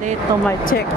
Dito may check.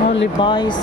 Oh, Levi's.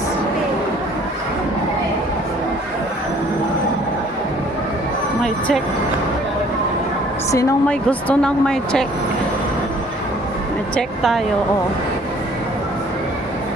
May check. Sinong may gusto ng may check? May check tayo, oh.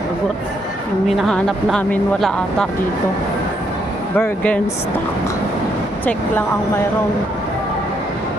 Bagot. Yung hinahanap namin, wala ata dito. Bergenstock. Check lang ang mayroon.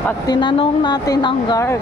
Pag tinanong natin ang guard,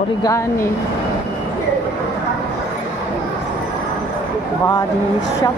origami. Body shop.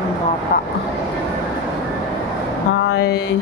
Ang bata. Hi.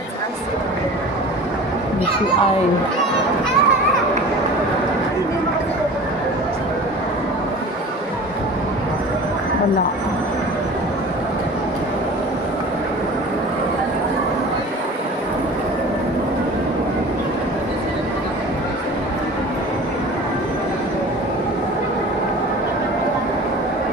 BCI. Wala.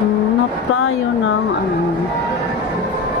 Hanap tayo ng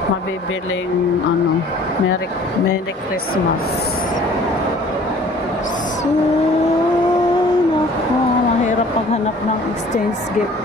mabibiling Merry Christmas. So, mahirap paghanap ng exchange gift.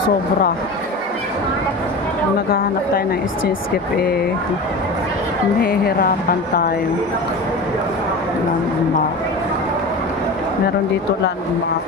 Sobra. Kung naghahanap tayo ng exchange gift, mahihirapan tayo. Landmark. Meron dito landmark.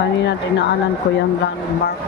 Kanina dinaanan ko yung landmark.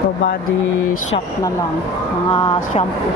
So, body shop na lang. Mga shampoo.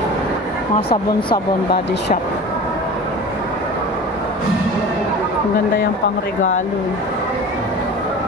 Mga sabon-sabon body shop. Ang ganda yung pang regalo.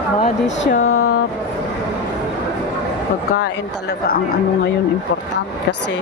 Body shop. Pagkain talaga ang ngayon important kasi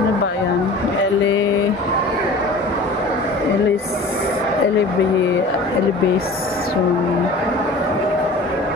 ano ba yan?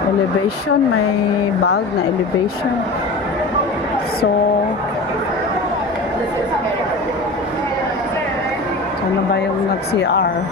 Elevation, may bag na elevation. So, ano ba yung nag-CR?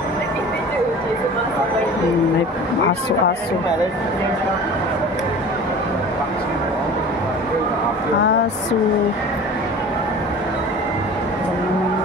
May aso-aso. Aso.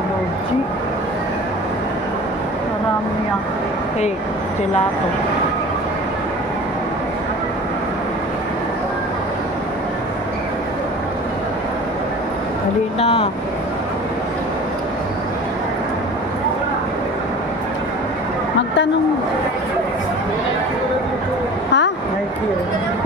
Logi. Marami yan. Cake, gelato. Halina. Magtanong. Ha? Nike.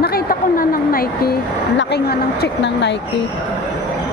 Nakita ko na ng Nike. Laki nga ng check ng Nike.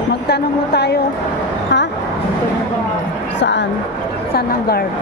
Magtanong mo tayo. Ha? Saan? Saan ang guard?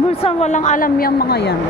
Minsan walang alam yung mga yan.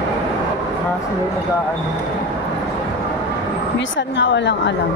Minsan nga walang alam.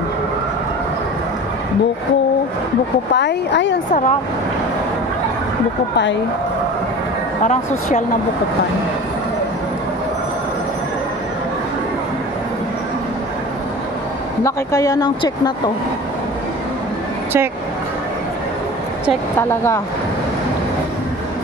Buko pie. Ay, ang sarap. Buko pie. Parang sosyal na buko pie. Laki kaya ng check na to. Check. Check talaga.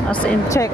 As in check.